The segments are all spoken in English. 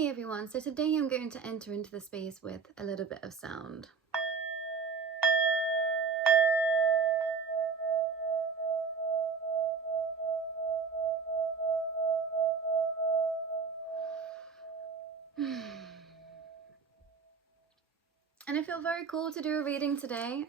Hey everyone, so today I'm going to enter into the space with a little bit of sound. And I feel very cool to do a reading today.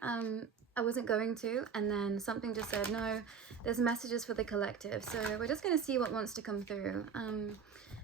I wasn't going to, and then something just said, no, there's messages for the collective. So we're just going to see what wants to come through.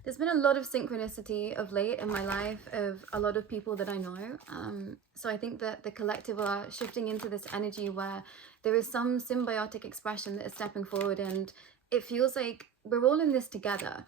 There's been a lot of synchronicity of late in my life of a lot of people that I know. So I think that the collective are shifting into this energy where there is some symbiotic expression that is stepping forward, and it feels like we're all in this together,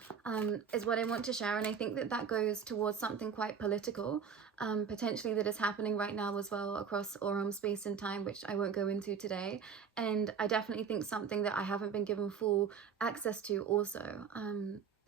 is what I want to share. And I think that that goes towards something quite political, potentially that is happening right now as well across Aurum space and time, which I won't go into today. And I definitely think something that I haven't been given full access to also.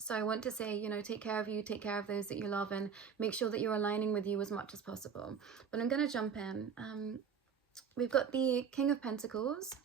So I want to say, you know, take care of you, take care of those that you love, and make sure that you're aligning with you as much as possible. But I'm going to jump in. We've got the King of Pentacles.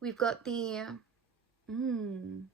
We've got the... We've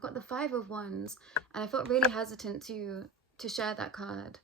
got the Five of Wands, and I felt really hesitant to share that card.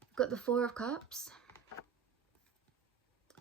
We've got the Four of Cups.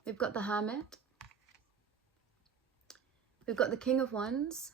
We've got the Hermit. We've got the King of Wands.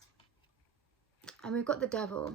And we've got the Devil.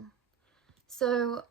So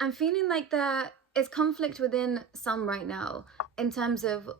I'm feeling like there is conflict within some right now in terms of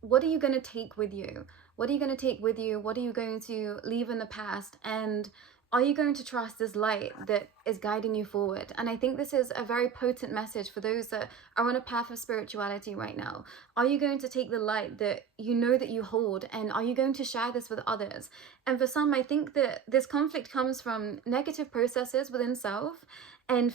what are you going to take with you? What are you going to take with you? What are you going to leave in the past? And are you going to trust this light that is guiding you forward? And I think this is a very potent message for those that are on a path of spirituality right now. Are you going to take the light that you know that you hold, and are you going to share this with others? And for some, I think that this conflict comes from negative processes within self and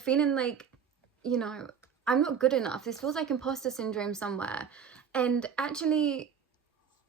feeling like, you know, I'm not good enough. This feels like imposter syndrome somewhere. And actually,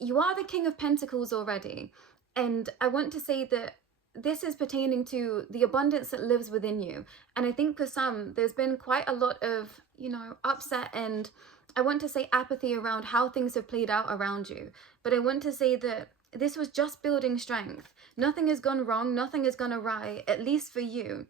you are the King of Pentacles already. And I want to say that this is pertaining to the abundance that lives within you. And I think for some, there's been quite a lot of, you know, upset and I want to say apathy around how things have played out around you. But I want to say that this was just building strength. Nothing has gone wrong. Nothing has gone awry, at least for you.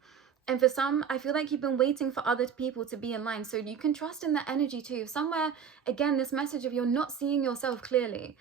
And for some, I feel like you've been waiting for other people to be in line. So you can trust in that energy too. Somewhere, again, this message of you're not seeing yourself clearly.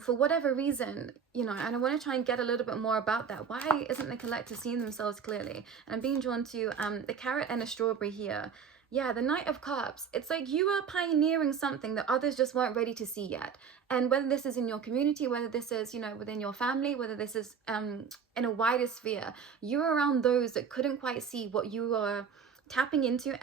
For whatever reason, you know, and I want to try and get a little bit more about that. Why isn't the collective seeing themselves clearly? And I'm being drawn to the carrot and a strawberry here. Yeah, the Knight of Cups. It's like you are pioneering something that others just weren't ready to see yet. And whether this is in your community, whether this is, you know, within your family, whether this is in a wider sphere, you're around those that couldn't quite see what you are tapping into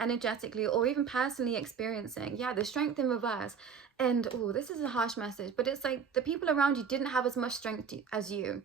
energetically or even personally experiencing. Yeah, the strength in reverse. And oh, this is a harsh message, but it's like the people around you didn't have as much strength as you.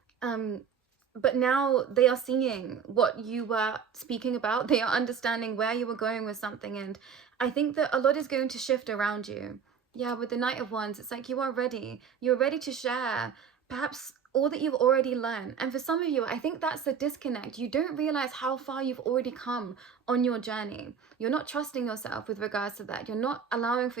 But now they are seeing what you were speaking about. They are understanding where you were going with something. And I think that a lot is going to shift around you. Yeah, with the Knight of Wands, it's like you are ready. You're ready to share perhaps all that you've already learned. And for some of you, I think that's the disconnect. You don't realize how far you've already come on your journey. You're not trusting yourself with regards to that. You're not allowing for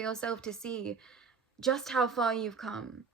yourself to see just how far you've come.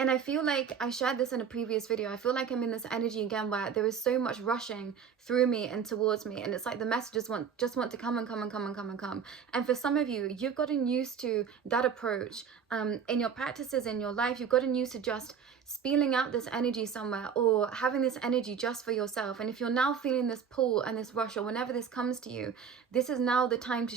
And I feel like I shared this in a previous video. I feel like I'm in this energy again where there is so much rushing through me and towards me. And it's like the messages just want to come and come and come and come and come. And for some of you, you've gotten used to that approach in your practices, in your life. You've gotten used to just spilling out this energy somewhere or having this energy just for yourself. And if you're now feeling this pull and this rush or whenever this comes to you, this is now the time to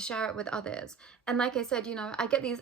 share it with others. And like I said, you know, I get these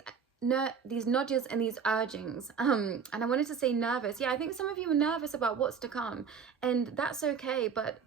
nudges and these urgings, and I wanted to say nervous. Yeah, I think some of you are nervous about what's to come, and that's okay. But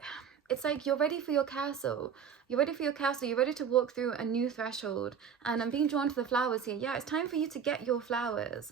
it's like you're ready for your castle. You're ready for your castle. You're ready to walk through a new threshold. And I'm being drawn to the flowers here. Yeah, it's time for you to get your flowers.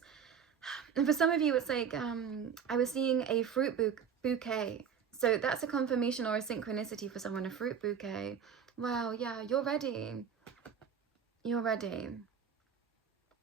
And for some of you, it's like I was seeing a fruit bouquet. So that's a confirmation or a synchronicity for someone, a fruit bouquet. Wow, yeah, you're ready. You're ready.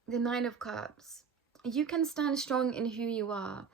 The Nine of Cups. You can stand strong in who you are.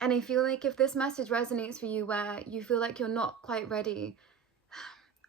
And I feel like if this message resonates for you where you feel like you're not quite ready,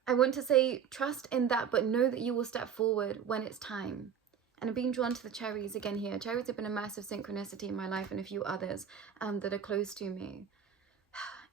I want to say trust in that, but know that you will step forward when it's time. And I'm being drawn to the cherries again here. Cherries have been a massive synchronicity in my life and a few others that are close to me.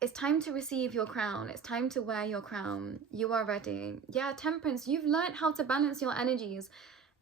it's time to receive your crown. It's time to wear your crown. You are ready. Yeah, Temperance, you've learned how to balance your energies.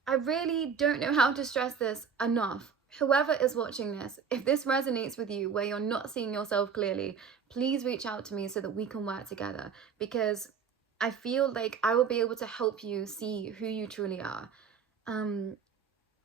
I really don't know how to stress this enough. Whoever is watching this, if this resonates with you where you're not seeing yourself clearly, please reach out to me so that we can work together, because I feel like I will be able to help you see who you truly are.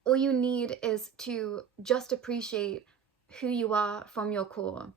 All you need is to just appreciate who you are from your core.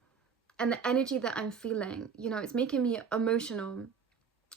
And the energy that I'm feeling, you know, it's making me emotional,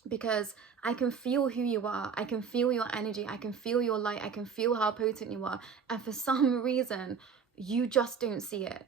because I can feel who you are. I can feel your energy. I can feel your light. I can feel how potent you are. And for some reason, you just don't see it.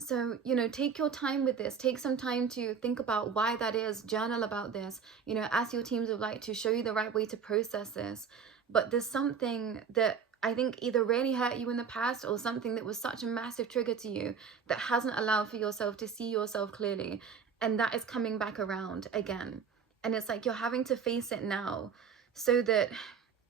So, you know, take your time with this. Take some time to think about why that is. Journal about this. You know, ask your teams of light to show you the right way to process this. But there's something that I think either really hurt you in the past, or something that was such a massive trigger to you that hasn't allowed for yourself to see yourself clearly. And that is coming back around again. And it's like you're having to face it now so that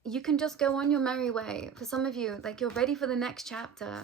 you can just go on your merry way. For some of you, like, you're ready for the next chapter.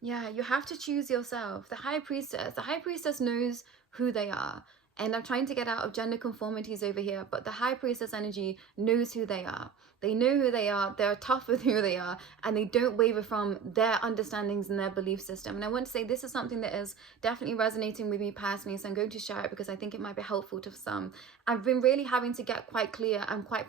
Yeah, you have to choose yourself. The High Priestess knows who they are. And I'm trying to get out of gender conformities over here, but the High Priestess energy knows who they are. They know who they are, they're tough with who they are, and they don't waver from their understandings and their belief system. And I want to say this is something that is definitely resonating with me personally, so I'm going to share it because I think it might be helpful to some. I've been really having to get quite clear and quite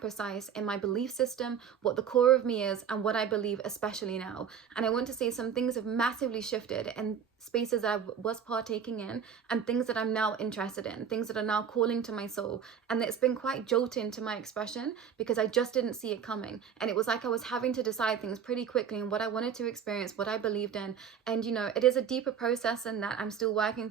precise in my belief system, what the core of me is, and what I believe, especially now. And I want to say some things have massively shifted in spaces that I was partaking in, and things that I'm now interested in, things that are now calling to my soul. And it's been quite jolting to my expression because I just didn't see it coming. And it was like I was having to decide things pretty quickly and what I wanted to experience, what I believed in. And, you know, it is a deeper process than that. I'm still working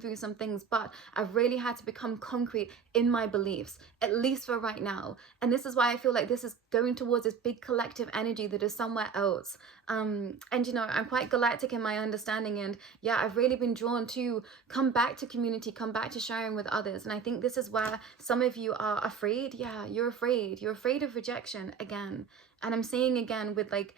through some things, but I've really had to become concrete in my beliefs, at least for right now. And this is why I feel like this is going towards this big collective energy that is somewhere else. And, you know, I'm quite galactic in my understanding. And yeah, I've really been drawn to come back to community, come back to sharing with others. And I think this is where some of you are afraid. Yeah, you're afraid. You're afraid of rejection again. And I'm saying again with like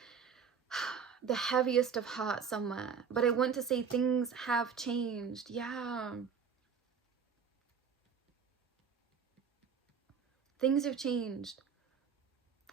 the heaviest of hearts somewhere. But I want to say things have changed. Yeah. Things have changed.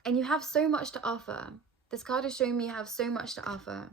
And you have so much to offer. This card is showing me you have so much to offer.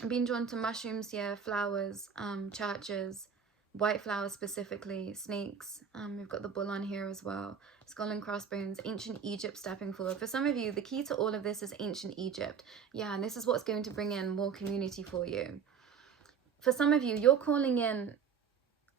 I'm being drawn to mushrooms here, flowers, churches, white flowers specifically, snakes. We've got the bull on here as well. Skull and crossbones, ancient Egypt stepping forward. For some of you, the key to all of this is ancient Egypt. Yeah, and this is what's going to bring in more community for you. For some of you, you're calling in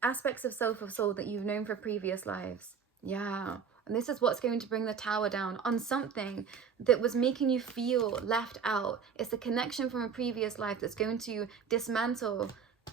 aspects of self of soul that you've known for previous lives. Yeah. And this is what's going to bring the tower down on something that was making you feel left out. It's the connection from a previous life that's going to dismantle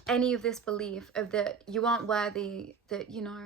any of this belief of that you aren't worthy, that, you know,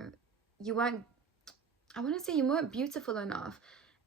you weren't, I want to say you weren't beautiful enough.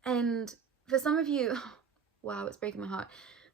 And for some of you, wow, it's breaking my heart.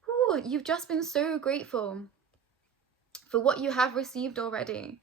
Ooh, you've just been so grateful for what you have received already.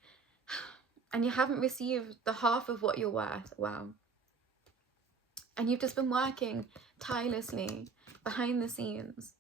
And you haven't received the half of what you're worth. Wow. And you've just been working tirelessly behind the scenes.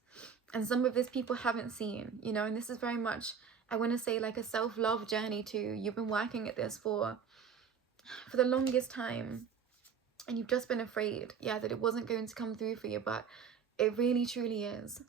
And some of this people haven't seen, you know, and this is very much, I want to say, like a self-love journey too. You've been working at this for the longest time. And you've just been afraid, yeah, that it wasn't going to come through for you. But it really, truly is.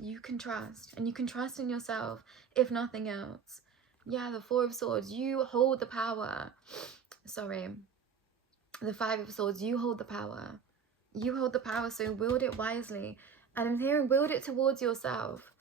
You can trust. And you can trust in yourself, if nothing else. Yeah, the Four of Swords. You hold the power. Sorry. The Five of Swords, you hold the power. You hold the power, so wield it wisely. And I'm hearing wield it towards yourself.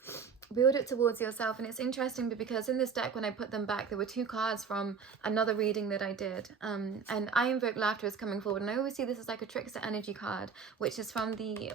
Wield it towards yourself. And it's interesting because in this deck, when I put them back, there were two cards from another reading that I did. And I Invoke Laughter is coming forward. And I always see this as like a Trickster energy card, which is from the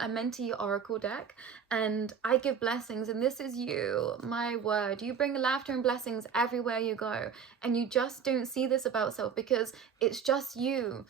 Amenti Oracle deck. And I give blessings, and this is you, my word. You bring laughter and blessings everywhere you go. And you just don't see this about self because it's just you.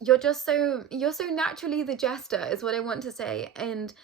You're so naturally the jester is what I want to say. And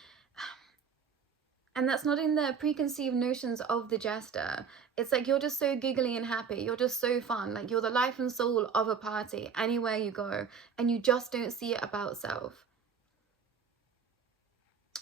that's not in the preconceived notions of the jester. It's like you're just so giggly and happy. You're just so fun. Like you're the life and soul of a party anywhere you go. And you just don't see it about self.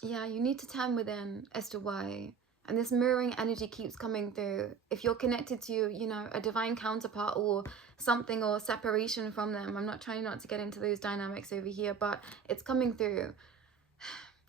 Yeah, you need to turn within as to why. And this mirroring energy keeps coming through. If you're connected to, you know, a divine counterpart or something, or separation from them, I'm not trying not to get into those dynamics over here, but it's coming through.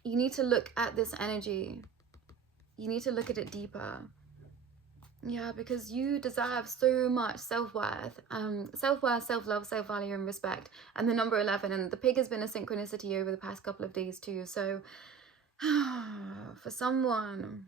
You need to look at this energy. You need to look at it deeper. Yeah, because you deserve so much self-worth, self-love, self-value, and respect. And the number 11, and the pig has been a synchronicity over the past couple of days too. So for someone,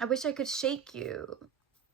I wish I could shake you.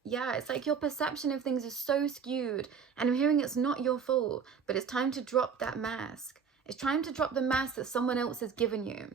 Yeah, it's like your perception of things is so skewed, and I'm hearing it's not your fault, but it's time to drop that mask. It's time to drop the mask that someone else has given you.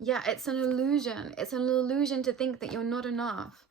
Yeah, it's an illusion. It's an illusion to think that you're not enough.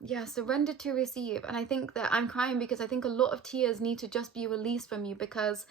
Yeah, surrender to receive. And I think that I'm crying because I think a lot of tears need to just be released from you, because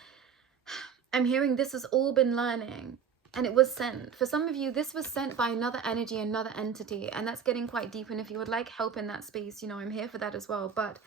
I'm hearing this has all been learning. And it was sent. For some of you, this was sent by another energy, another entity. And that's getting quite deep. And if you would like help in that space, you know, I'm here for that as well. But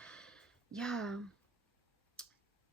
yeah,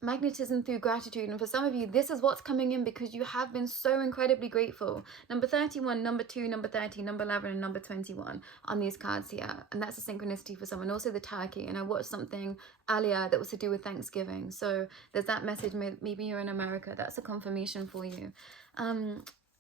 magnetism through gratitude. And for some of you, this is what's coming in because you have been so incredibly grateful. Number 31, number 2, number 30, number 11, and number 21 on these cards here. And that's a synchronicity for someone. Also the turkey. And I watched something earlier that was to do with Thanksgiving. So there's that message. Maybe you're in America. That's a confirmation for you.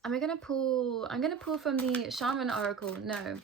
I'm going to pull from the Shaman Oracle. No,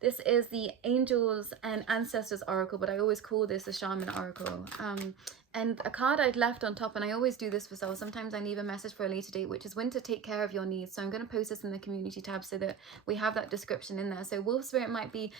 this is the Angels and Ancestors Oracle, but I always call this the Shaman Oracle. And a card I'd left on top, and I always do this for self. Sometimes I leave a message for a later date, which is when to take care of your needs. So I'm going to post this in the community tab so that we have that description in there. So Wolf Spirit might be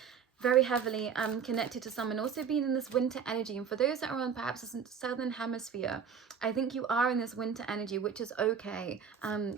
very heavily connected to someone also being in this winter energy. And for those that are on perhaps the southern hemisphere, I think you are in this winter energy, which is okay.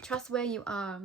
Trust where you are.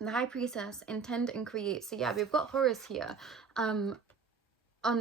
The High Priestess, intend and create. So yeah, we've got Horus here on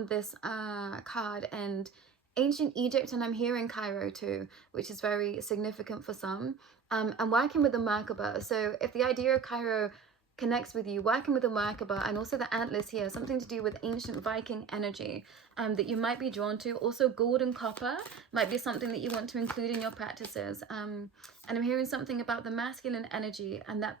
this card, and ancient Egypt, and I'm hearing Cairo too, which is very significant for some. I'm working with the Merkaba. So if the idea of Cairo connects with you, working with the Merkaba, and also the antlers here, something to do with ancient Viking energy that you might be drawn to. Also gold and copper might be something that you want to include in your practices. And I'm hearing something about the masculine energy, and that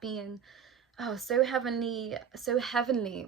being so heavenly,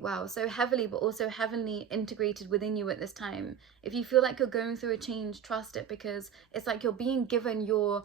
wow, so heavily, but also heavenly integrated within you at this time. If you feel like you're going through a change, trust it, because it's like you're being given your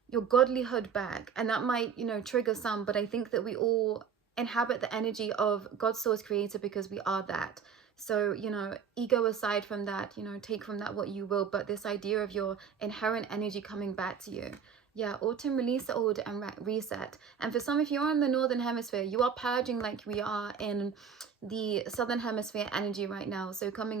godlyhood back. And that might, you know, trigger some, but I think that we all inhabit the energy of God's source creator because we are that. So, you know, ego aside from that, you know, take from that what you will, but this idea of your inherent energy coming back to you. Yeah, autumn, release the old and reset. And for some, if you're in the northern hemisphere, you are purging like we are in the southern hemisphere energy right now. So coming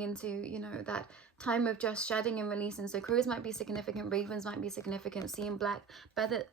into, you know, that time of just shedding and releasing. So crows might be significant, ravens might be significant, seeing black feathers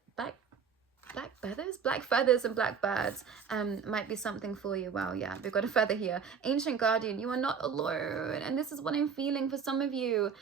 and black birds might be something for you. Wow, yeah, we've got a feather here. Ancient guardian, you are not alone. And this is what I'm feeling for some of you.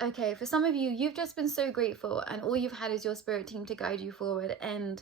Okay, for some of you, you've just been so grateful, and all you've had is your spirit team to guide you forward. And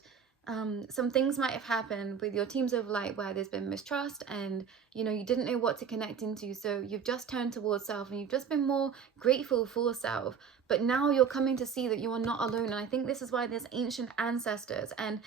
some things might have happened with your teams of light where there's been mistrust, and you know, you didn't know what to connect into. So you've just turned towards self, and you've just been more grateful for self. But now you're coming to see that you are not alone. And I think this is why there's ancient ancestors and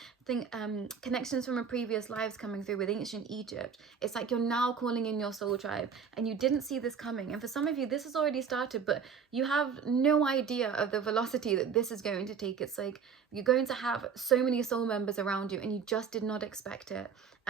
connections from a previous lives coming through with ancient Egypt. It's like you're now calling in your soul tribe, and you didn't see this coming. And for some of you, this has already started, but you have no idea of the velocity that this is going to take. It's like you're going to have so many soul members around you, and you just did not expect it.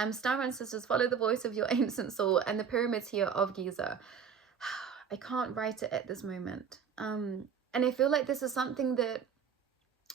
Star ancestors, follow the voice of your ancient soul, and the pyramids here of Giza. I can't write it at this moment. And I feel like this is something that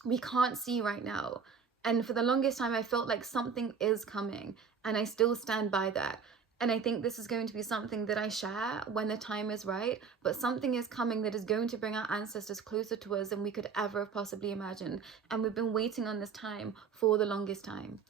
we can't see right now. And for the longest time, I felt like something is coming, and I still stand by that. And I think this is going to be something that I share when the time is right, but something is coming that is going to bring our ancestors closer to us than we could ever have possibly imagined. And we've been waiting on this time for the longest time.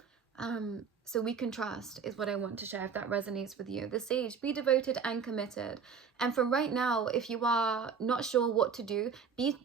So we can trust is what I want to share, if that resonates with you. The Sage, be devoted and committed. And for right now, if you are not sure what to do, be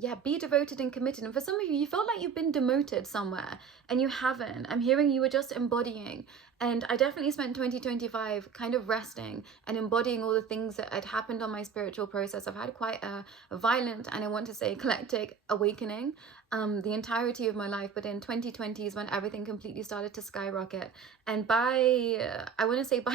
yeah, be devoted and committed. And for some of you, you felt like you've been demoted somewhere and you haven't. I'm hearing you were just embodying. And I definitely spent 2025 kind of resting and embodying all the things that had happened on my spiritual process. I've had quite a violent, and I want to say eclectic, awakening the entirety of my life. But in 2020 is when everything completely started to skyrocket. And I want to say by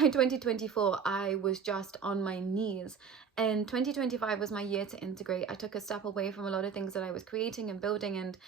2024, I was just on my knees. And 2025 was my year to integrate. I took a step away from a lot of things that I was creating and building, and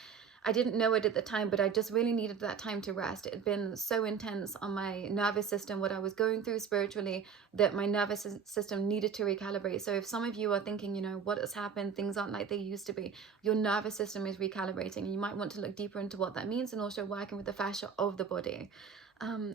I didn't know it at the time, but I just really needed that time to rest. It had been so intense on my nervous system, what I was going through spiritually, that my nervous system needed to recalibrate. So if some of you are thinking, you know, what has happened, things aren't like they used to be, your nervous system is recalibrating, and you might want to look deeper into what that means, and also working with the fascia of the body.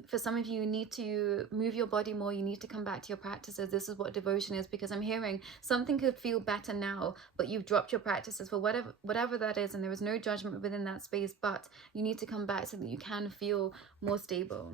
For some of you, you need to move your body more. You need to come back to your practices. This is what devotion is, because I'm hearing something could feel better now, but you've dropped your practices for whatever that is, and there is no judgment within that space, but you need to come back so that you can feel more stable.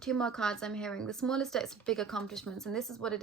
Two more cards I'm hearing. The smallest steps, big accomplishments. And this is what it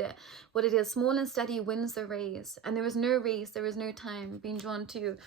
is. Small and steady wins the race. And there is no race, there is no time. Being drawn to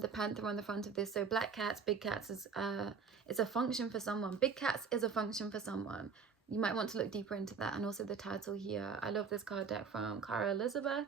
the panther on the front of this. So black cats, big cats is a function for someone. Big cats is a function for someone. You might want to look deeper into that. And also the title here. I love this card deck from Cara Elizabeth.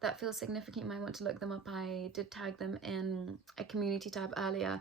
That feels significant. You might want to look them up. I did tag them in a community tab earlier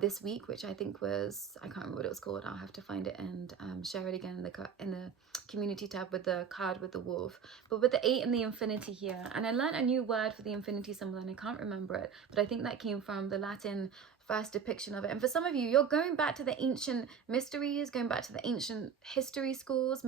this week, which I think was, I can't remember what it was called. I'll have to find it and share it again in the community tab with the card with the wolf. But with the 8 and the infinity here, and I learned a new word for the infinity symbol, and I can't remember it, but I think that came from the Latin first depiction of it. And for some of you, you're going back to the ancient mysteries, going back to the ancient mystery schools.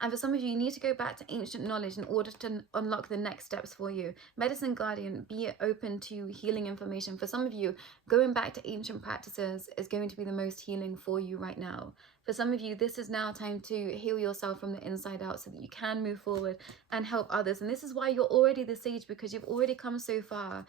And for some of you, you need to go back to ancient knowledge in order to unlock the next steps for you. Medicine Guardian, be open to healing information. For some of you, going back to ancient practices is going to be the most healing for you right now. For some of you, this is now time to heal yourself from the inside out so that you can move forward and help others. And this is why you're already the sage, because you've already come so far.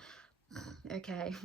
Okay,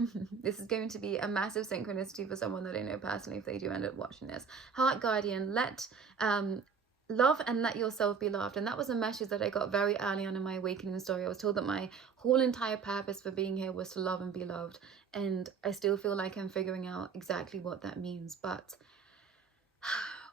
this is going to be a massive synchronicity for someone that I know personally if they do end up watching this. Heart Guardian, let love and let yourself be loved. And that was a message that I got very early on in my awakening story. I was told that my whole entire purpose for being here was to love and be loved, and I still feel like I'm figuring out exactly what that means. But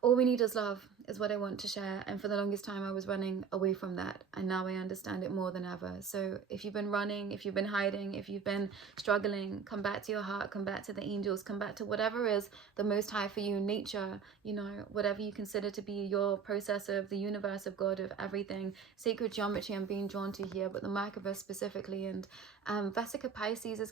all we need is love, is what I want to share. And for the longest time I was running away from that, and now I understand it more than ever. So if you've been running, if you've been hiding, if you've been struggling, come back to your heart, come back to the angels, come back to whatever is the most high for you, nature, you know, whatever you consider to be your process of the universe, of God, of everything. Sacred geometry I'm being drawn to here, but the Merkaba specifically. And Vesica Pisces is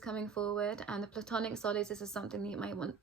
coming forward, and the Platonic solids, this is something that you might want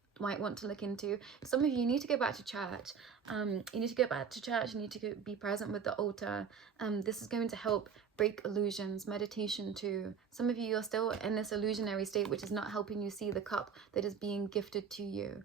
to look into. Some of you need to go back to church. You need to go back to church. You need to be present with the altar. This is going to help break illusions. Meditation too. Some of you, you're still in this illusionary state, which is not helping you see the cup that is being gifted to you.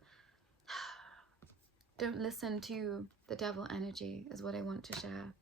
Don't listen to the devil energy, is what I want to share.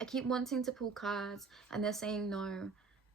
I keep wanting to pull cards and they're saying no.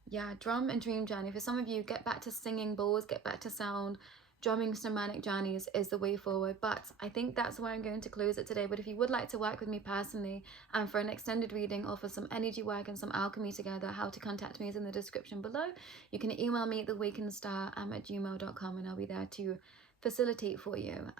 Yeah, drum and dream journey. For some of you, get back to singing bowls, get back to sound. Drumming shamanic journeys is the way forward. But I think that's where I'm going to close it today. But if you would like to work with me personally and for an extended reading or for some energy work and some alchemy together, how to contact me is in the description below. You can email me at theawakeningstar@gmail.com, and I'll be there to facilitate for you.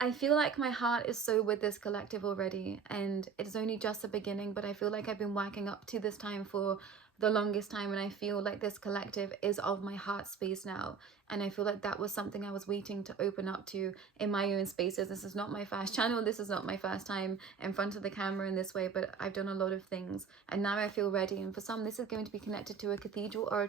I feel like my heart is so with this collective already, and it's only just the beginning, but I feel like I've been working up to this time for the longest time, and I feel like this collective is of my heart space now, and I feel like that was something I was waiting to open up to in my own spaces. This is not my first channel, this is not my first time in front of the camera in this way, but I've done a lot of things and now I feel ready. And for some, this is going to be connected to a cathedral or a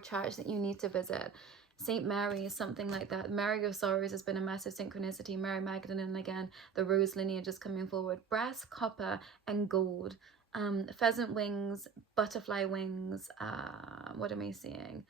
church that you need to visit. St. Mary, something like that. Mary of Sorrows has been a massive synchronicity. Mary Magdalene again, the rose lineage is coming forward. Brass, copper and gold. Pheasant wings, butterfly wings. What am I seeing?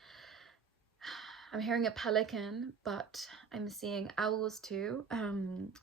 I'm hearing a pelican, but I'm seeing owls too.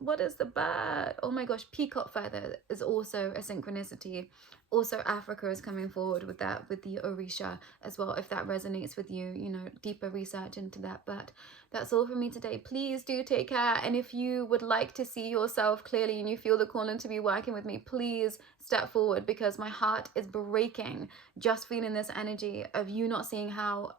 What is the bird? Oh my gosh, peacock feather is also a synchronicity Also, Africa is coming forward with that, with the Orisha as well, if that resonates with you, you know, deeper research into that. But that's all from me today. Please do take care. And if you would like to see yourself clearly and you feel the calling to be working with me, please step forward, because my heart is breaking just feeling this energy of you not seeing how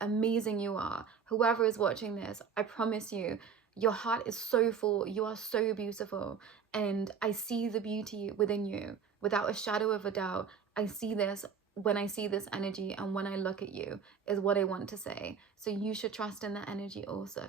amazing you are. Whoever is watching this, I promise you, your heart is so full. You are so beautiful. And I see the beauty within you without a shadow of a doubt. I see this when I see this energy, and when I look at you is what I want to say. So you should trust in that energy also.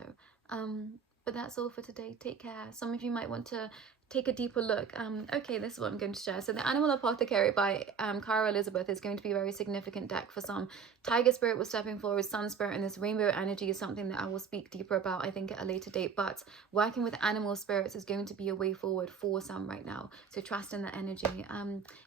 But that's all for today. Take care. Some of you might want to take a deeper look. Okay, this is what I'm going to share. So the Animal Apothecary by Cara Elizabeth is going to be a very significant deck for some. Tiger Spirit was stepping forward, Sun Spirit, and this rainbow energy is something that I will speak deeper about, I think, at a later date. But working with animal spirits is going to be a way forward for some right now. So trust in that energy.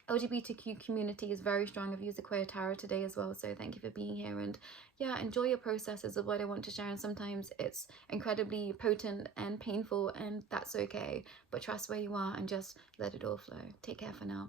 LGBTQ community is very strong. I've used the Queer Tarot today as well. So thank you for being here. And yeah, enjoy your processes of what I want to share. And sometimes it's incredibly potent and painful, and that's okay. But trust where you are and just let it all flow. Take care for now.